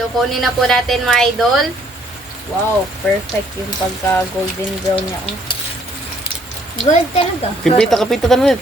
So, kunin na po natin mga idol. Wow, perfect yung pagka golden brown niya. Oh. Gold talaga. Kapita tanan ulit.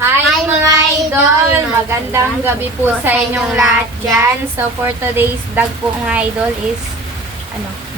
Hi mga idol! Magandang gabi po sa inyong lahat dyan. So for today's vlog po mga idol is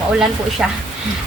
maulan po siya.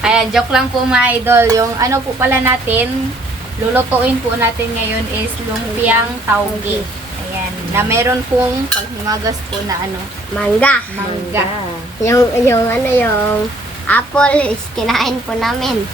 Ayan, joke lang po mga idol. Yung po pala natin, lulutuin po natin ngayon is lumpiang tauge. Ayan, na meron pong paghimagas po na Mangga. Yung apple is kinain po namin.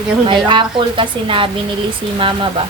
Yung May dalawa. apple kasi na binili si mama ba?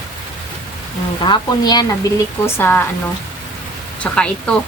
Kahapon yan, nabili ko sa tsaka ito,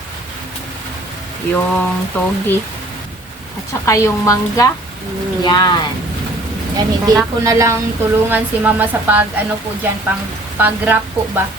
yung togi, at saka yung mangga. Yan. Yan, hindi ko na lang tulungan si mama sa po dyan, pag-wrap po ba?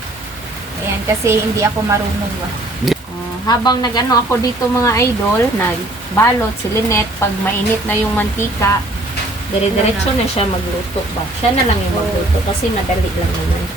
Ayan, kasi hindi ako marunong ba. Habang ako dito mga idol, nagbalot si Lynette, pag mainit na yung mantika, dire-diretso na siya magluto ba. Siya na lang yung magluto kasi madali lang naman.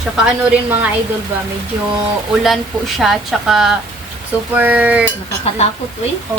Tsaka rin mga idol ba, medyo ulan po siya, tsaka super Nakakatakot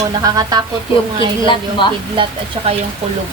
nakakatakot Yung mga kidlat idol, yung ba? kidlat at tsaka yung kulog.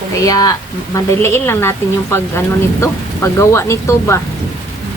Kaya madaliin lang natin yung nito, paggawa nito ba.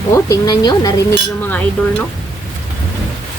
Oh, tingnan nyo, narinig yung mga idol, no?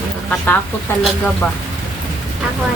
Nakakatakot talaga ba. Ako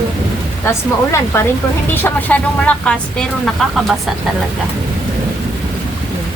Tapos maulan pa rin, pero hindi siya masyadong malakas, pero nakakabasa talaga.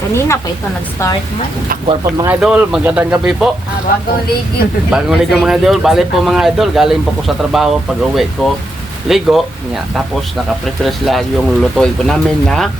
Kanina pa ito nag-start man. Akbar po mga idol, magandang gabi po. Bagong ligo. Bagong ligo mga idol, bali po mga idol, galing po ko sa trabaho, pag-uwi ko, ligo, nga, tapos naka-prepare sila yung lulutuin po namin na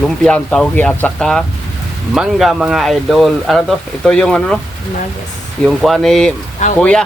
lumpiang tauge at saka mangga mga idol. Ano to? Ito yung Magas. yung kuha ni Kuya.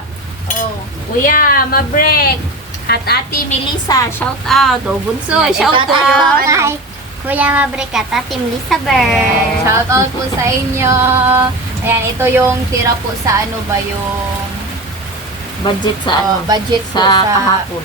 Oh. Kuya, Mabrek, at Ate Melissa, shout out. O, Bunso, Yeah, shout ito out. Hi, Kuya Mabrik at Team Lisa Bird. Shout out po sa inyo. Ayan, ito yung tira po sa yung Budget sa budget po sa sa kahapon.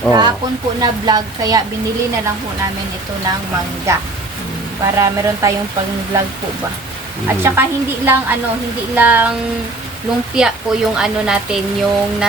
kahapon po na vlog, kaya binili na lang po namin ito ng mangga. Para meron tayong pang-vlog po ba. At saka hindi lang lumpia po yung natin, yung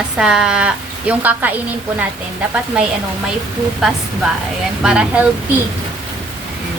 yung kakainin po natin. Dapat may may prutas ba. Ayan, para healthy.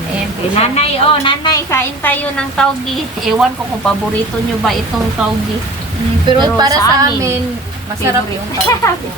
Ayan po siya. Nanay, kain tayo ng tauge. Ewan ko kung paborito nyo ba itong tauge. Pero Pero para sa sa amin, amin, masarap favorite. yung tauge.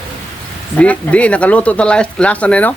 Di nakaluto to last na no?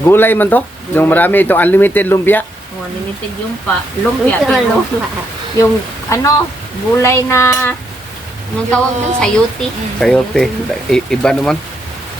Gulay man to. Yung marami itong unlimited lumpia. Limited yung lumpia. Pero yung gulay na anong tawag dun? Sayuti. Sayote. Iba naman.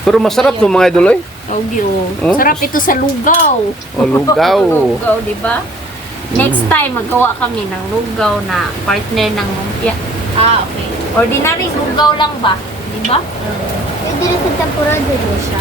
Pero masarap to mga idol. Tauge, Oh. Sarap ito sa lugaw. O lugaw. Lugaw, di ba? Next time, magawa kami ng lugaw na partner ng lumpia. Okay. Ordinary lugaw lang ba? Di ba? Pwede rin sa tempurado din siya.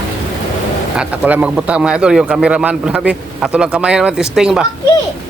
At ako lang magbutang mga idol, yung cameraman po namin. Ato lang kamay naman, testing ba?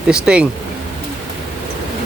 Testing.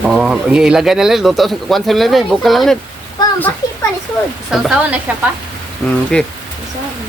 Oh, ilagay na lang, luto, kwansa na lang, buka lang lang. Bakit pa ni Sud? Saw-saw na siya pa. Okay.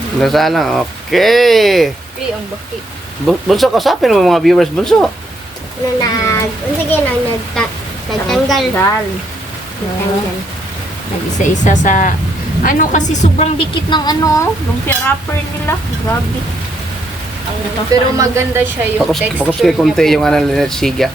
Nasa lang, okay. Ang bakit. Bunso, kasapin mo mga viewers, Bunso. Sige na, nagtanggal. Dal. Nagtanggal. Nag-isa-isa sa kasi sobrang dikit ng lumpia wrapper nila. Grabe. Pero maganda siya yung texture Focus kay konti niya yung Lynette Siga.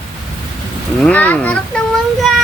Sarap ng mangga!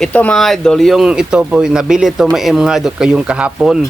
Ito mga idol, yung ito po, nabili ito mga idol, kayong kahapon.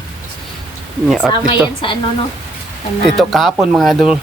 At Sama ito, yan sa ito kahapon mga idol.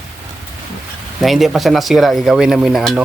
Na hindi pa siya nasira, gagawin namin ng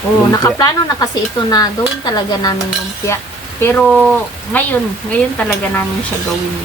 Oo, lumpia. nakaplano na kasi ito na doon talaga namin lumpia. Pero ngayon talaga namin siya gawin.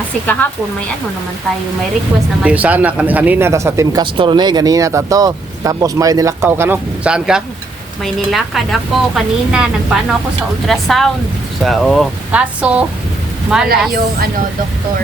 Kasi kahapon may naman tayo, may request naman. Di sana kanina ta sa Team Castor na ganina ta to. Tapos may nilakaw ka no? Saan ka? May nilakad ako kanina, nagpaano ako sa ultrasound. Sa Kaso, Wala malas. yung doktor.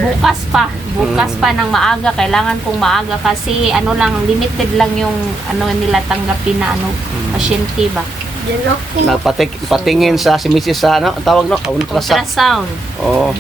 Bukas pa ng maaga, kailangan kong maaga kasi lang, limited lang yung nila tanggapin na pasyente ba. patingin sa si Mrs. sa ang tawag no? Ultrasound. Ultrasound. Oh.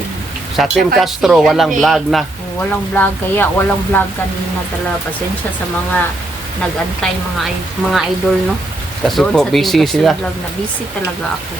Sa Team Saka Castro si walang vlog na. Walang vlog, kaya walang vlog kanina talaga. Pasensya sa mga nag-antay mga idol, no? Kasi Doon po, sa busy Team sila. Kasi Vlog na busy talaga ako.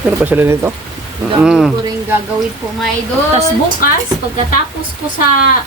Pero pa sila dito? Dami ko rin gagawin po mga idol. Tapos bukas, pagkatapos ko sa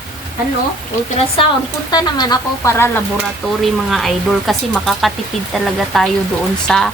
ultrasound, punta naman ako para laboratory mga idol kasi makakatipid talaga tayo doon sa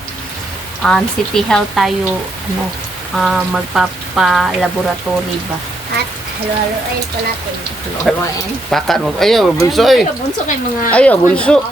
City Health tayo magpapa-laboratory ba. At halo-haloin po natin. Laboratory. Takan mo. Ayaw, bunso eh. Bunso kay mga... Ayaw, bunso.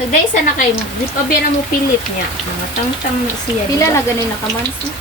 So guys, sana kayo, di pa ba na mo pilit niya? Mga tang-tang siya. Pila diba? na ganun nakamans na?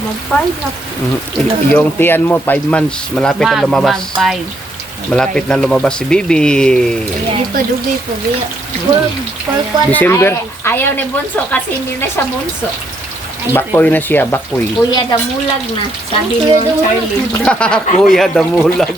Mag-5 na. Yung tiyan mo, 5 months. Malapit na lumabas. Mag-5. Malapit na lumabas si Bibi. Hindi pa dugay po. December. Ayaw ni Bunso kasi hindi na siya Bunso. Bakoy na siya, bakoy. Kuya damulag na. Sabi ni Charlie. Kuya damulag.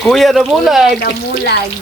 Kuya damulag. Damulag.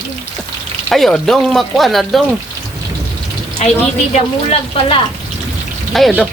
Ayo, dong makuha na dong. Ay, Bibi damulag pala. Ayo, dong.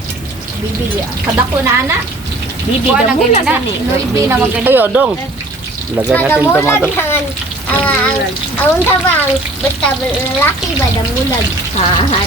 Bibi, kadako na ana. Bibi Kuha na damulag ganina. na ni. Noibi na maganda. Ayo, dong. Lagay natin ito mga dong. Ang unta ba ang basta lalaki ba damulag?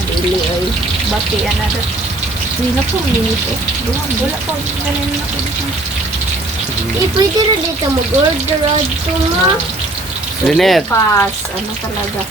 Dili oy. Bati, ana doon. Hindi na po, minute eh. Wala pa, ganun na ako dito. Pwede rin dito mag-order ito mo. Lynette. Pass, ano talaga.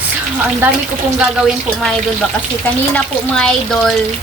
So, ang dami ko pong gagawin po mga idol ba? Kasi kanina po mga idol,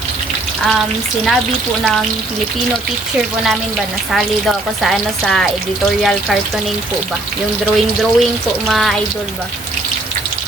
sinabi po ng Filipino teacher po namin ba, nasali daw ako sa sa editorial cartooning po ba? Yung drawing po mga idol ba?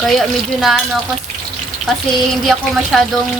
Kaya medyo na ako, kasi hindi ako masyadong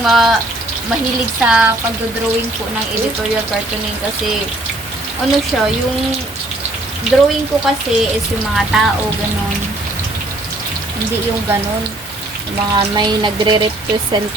mahilig sa pagdodrawing po ng editorial cartooning kasi ano siya, yung drawing ko kasi is yung mga tao, ganun. Hindi yung ganun. Yung mga may nagre-represent.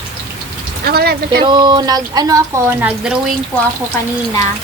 Ako lang ito. Pero nag-drawing po ako kanina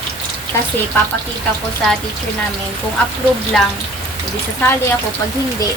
kasi papakita ko sa teacher namin kung approve lang, hindi sasali ako. Pag hindi,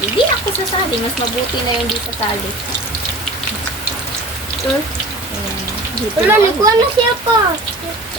hindi ako sasali. Mas mabuti na yung di sasali. Wala, nagkuha na siya po.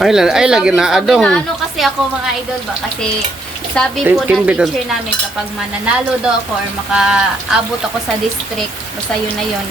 Ay, lagi na adong. Ano kasi ako mga idol ba? Kasi sabi po ng Kimbitan. teacher namin kapag mananalo daw ako or makaabot ako sa district, basta yun na yun,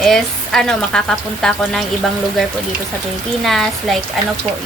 is makakapunta ako ng ibang lugar po dito sa Pilipinas. Like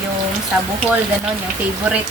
yung sa Bohol, gano'n, yung favorite.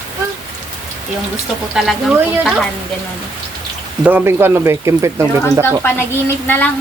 Yung gusto ko talagang Yoyo, puntahan, gano'n. Dong abing ko ano be, kimpit ng Pero bitinda hanggang ko. panaginip na lang.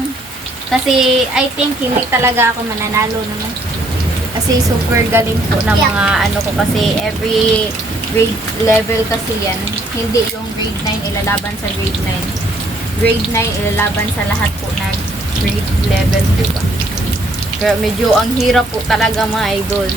Kasi I think hindi talaga ako mananalo naman. Kasi super galing po na mga ko kasi every grade level kasi yan. Hindi yung grade 9 ilalaban sa grade 9. Grade 9 ilalaban sa lahat po na grade level, diba? Kaya medyo ang hirap po talaga mga idol.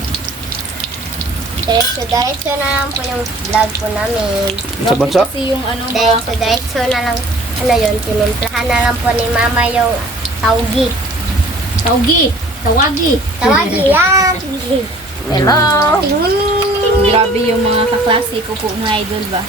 Diretso na lang po yung vlog po namin. Sa bansa? Kasi yung Diretso na lang, tinimplahan na lang po ni mama yung taugi. Tawagi. Tawagi yan. Hello. grabe yung mga kaklase ko po mga idol ba.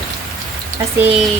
Kasi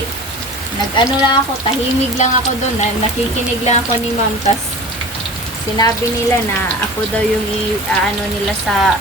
lang ako, tahimik lang ako doon, nakikinig lang ako ni ma'am, tas sinabi nila na ako daw yung nila sa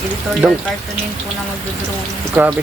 editorial cartooning po na magdodrawing. Grabe.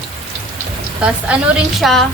Tas rin siya,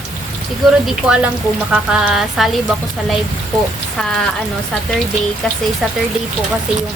siguro di ko alam kung makakasali ba ako sa live po sa sa third day, kasi sa third day po kasi yung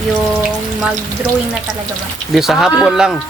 yung mag-drawing na talaga ba. Di sa hapon lang.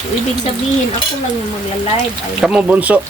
So, ibig sabihin, ako lang yung magla-live. Kamu bunso.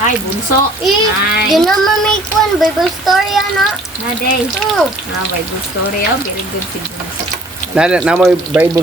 Ay, Bunso. Ay. Yun naman may kwan, Bible story ano? Naday. Oo. Bible story. Oh, very good si Bunso. Na mo Bible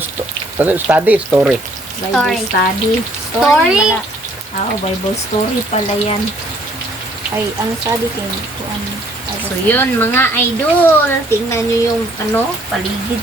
study story. Bible study. Story? Bible story pala yan. Ay, ang sabi ko So, yun, mga idol. Tingnan nyo yung, paligid.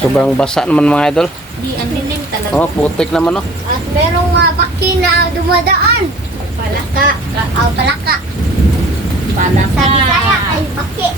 Sobrang basa naman mga idol. Di, ang dilim talaga. Oh, putik naman oh. At merong baki na dumadaan. Palaka. Palaka. Pala Sa Bisaya ay baki.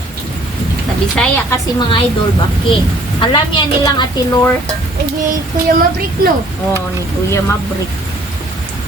Sa Bisaya kasi mga idol, baki. Alam yan nilang Ate Lor. Ay, Kuya Mabrik no. Oh, ni Kuya Mabrik.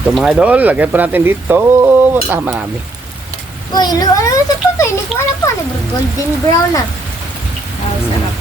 Ito mga idol, lagay pa natin dito. Wala marami. Uy, ano sa patay? Hindi ko alam pa. Golden brown na. Ay, sarap.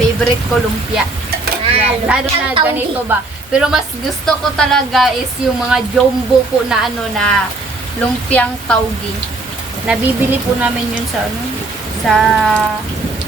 Favorite ko lumpia. Lalo na ganito ba. Pero mas gusto ko talaga is yung mga jumbo po na na lumpiang taugi. Nabibili po namin yun sa sa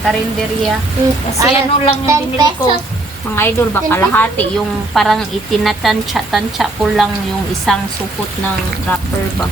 karinderya. Kasi ano lang yung 10 binili ko. pesos. Mga idol, baka 10 pesos. kalahati. Yung parang itinatansya ko lang yung isang supot ng wrapper ba.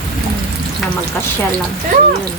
Na magkasya lang. So, yun.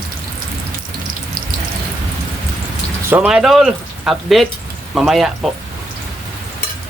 So mga idol, update mamaya po.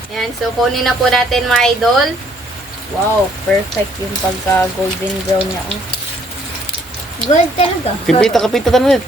Yan, so kunin na po natin mga idol. Wow, perfect yung pagka golden brown niya. Oh. Good talaga. Kapita tayo ulit.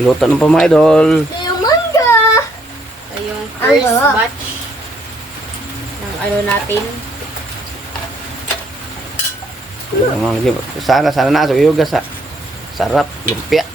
Luto na po mga idol. Yung mangga. So, yung Ang first sarap. batch ng ano natin. Sana na sa yugas sa sarap lumpia.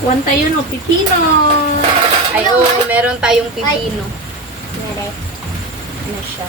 Kuwan tayo no, pipino. Ay, oh, meron tayong pipino. Meron. Na siya.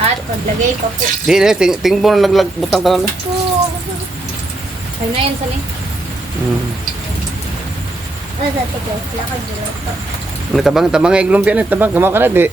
At maglagay pa po. Di tingbo na nagbutang tanan na. Ay na yan, Sali. Sa tiglas. Lakad dito. Tabang ay lumpia ni tabang kamo ka na di.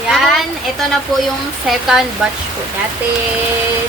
Yan, ito na po yung second batch po natin.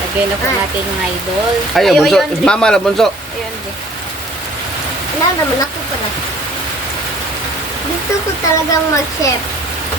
Lagay na po natin yung idol. Ay, bunso, mama la bunso. Ayun, di. Wala naman ako pala. Gusto ko talagang mag-chef.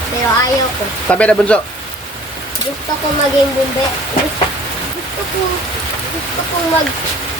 Pero ayaw ko. Tabi na bunso. Gusto ko maging bumbe. Gusto ko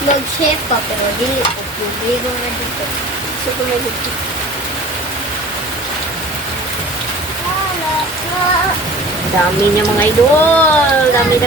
mag-chef pa. Pero dili ko. Bumbe na dito. Gusto ko mag-chef. Dami niya mga idol. Dami.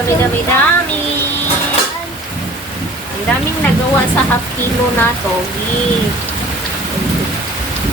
Ang daming nagawa sa half kilo na togi.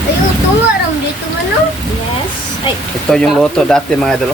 Ay, ito nga. Ram dito man no? Yes. Ay, Ito yung loto dati mga idol.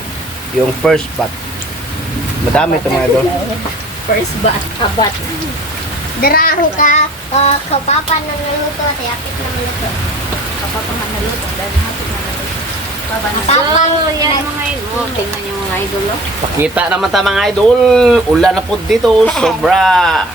Yung first pot. Madami ito mga idol. first bat. Abat. Darang ka. Kapapa na naluto. At yapit na maluto. Kapapamahan na luto. Dahil natin na natin. So, yan mga idol. Oh, tingnan niyo mga idol. Oh. Pakita naman ta mga idol. Ulan na po dito. Sobra.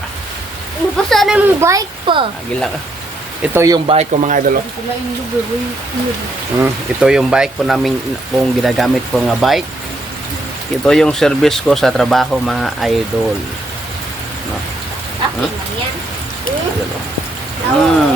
Napasa na yung bike pa. Agila ka. Ito yung bike ko mga idol. Ito yung bike po namin kung ginagamit ko nga bike. Ito yung service ko sa trabaho mga idol. Akin lang yan.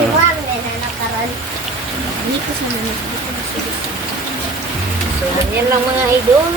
Iwan din na nakaroon. Dito sa nanay. So, yan lang mga idol.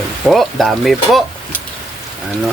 Yan po. Dami po. Ano.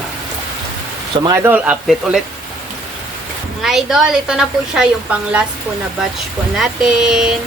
So mga idol, update ulit. Mga idol, ito na po siya yung pang last po na batch po natin.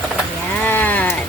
Ayan.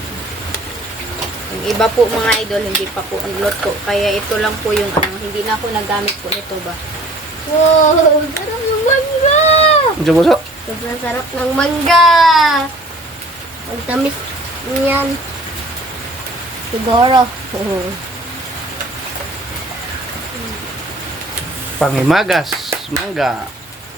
Yung iba po mga idol, hindi pa po ang luto. Kaya ito lang po yung hindi na ako nagamit po nito ba. Wow! Sarap ng mangga! Diyan po so. Sobrang sarap ng mangga! Ang tamis niyan. Siguro. Pangimagas. Mangga.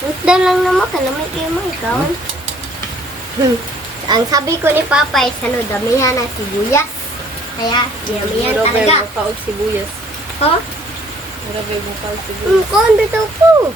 Utda lang naman ka naman kayo mga ikawan. Ang sabi ko ni Papa is damihan ng sibuyas. Kaya, damihan talaga. Mukha og sibuyas. Ha? Grabe mukha og sibuyas. Mukaan bitaw ko.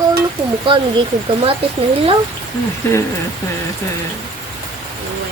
Paano ko mukha? Magiging kamatis na hilaw.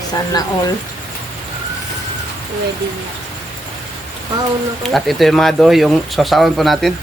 Sana all. Pwede niya. Paano ko? At ito yung mga do, yung sasawan po natin.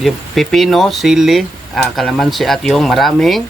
Yung pipino, sili, kalamansi at yung maraming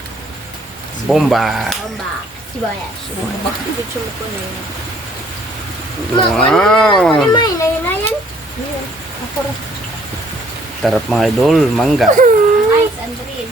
bomba. Bomba. Sibuyas. Picture mo po na yun. Wow! Ano may nahinayan? Sarap mga idol, mangga. Nice, Andre.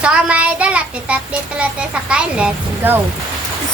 So, mga idol, at dito natin sa kain. Let's go.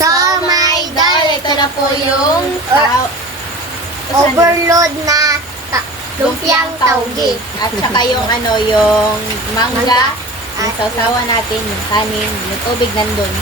So, mga idol, ito na po yung overload na lumpiang taugi. At saka yung yung mangga. Ang sausawa natin, yung kanin, yung tubig nandun.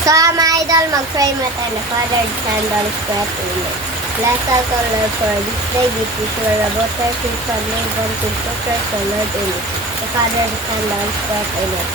So, mga idol, mag-pray mo tayo na Father, Son, Holy Spirit, Amen. Bless us, O Lord, for this day, we teach you about our kids from Lord, to focus, O Lord, Amen. The Father, the Son, the Holy Spirit, Amen.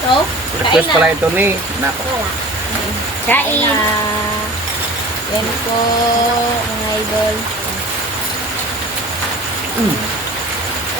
So, Request pala ito ni Nako. Wala. kain na. Yan po, mga idol.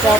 So,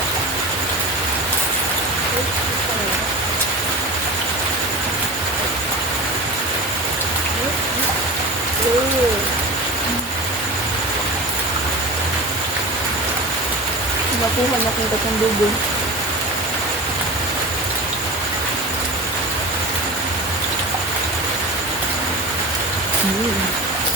makuha na kung katong dugol.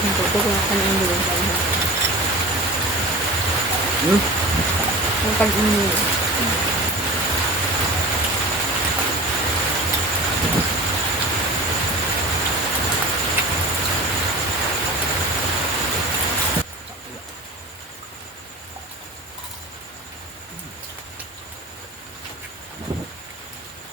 Ang tutuwa ka na yung dugol sa inyo. Ang pag-inyo.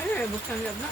Ay, buksan lab na.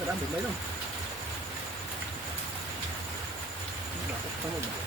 Sarap, may no?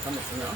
Tama na.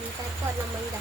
Hintay po naman da.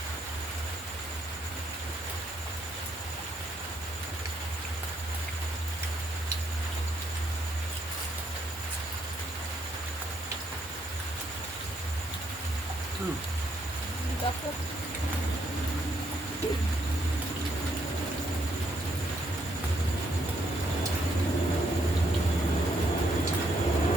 Dapat.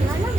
Wala lang.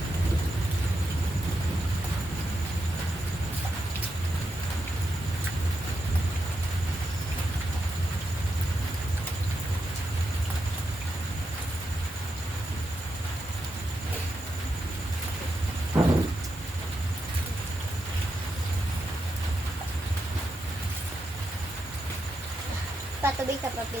tubig sa papel.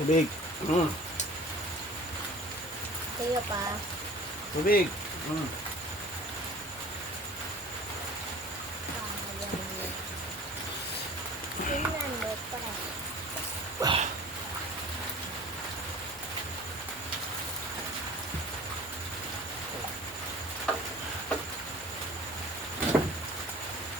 Tubig. Tingnan pa. Tubig. Tingnan mo pa.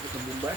Ito bumbar.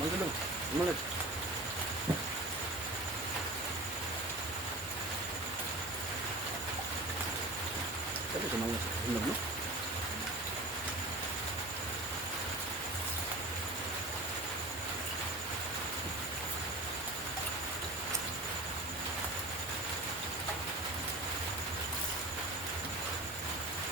Manggalong. Mangat. Sabi sa mga hinog, no?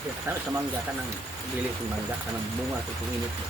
Kaya tayo sa mangga ka ng bili ng mangga ka ng bunga sa init mo.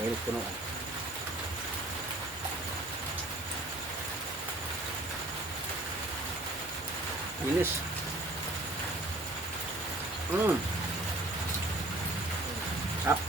Dahil punuan. Bilis. Up.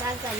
Dagan.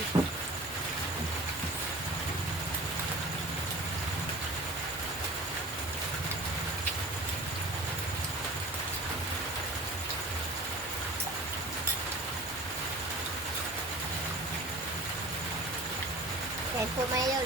Yan po mayon.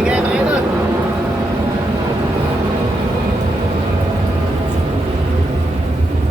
Kaya mga idol.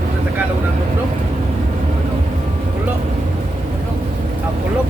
Sa Tagalog ng kulog. Kulog. Kulog.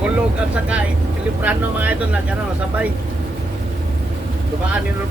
Kulog at saka iliprano mga idol na gano'n sabay. Dumaan yung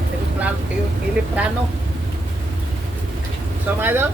iliprano. So mga idol.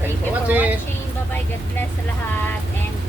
Thank you for watching. Bye-bye. God bless sa lahat. And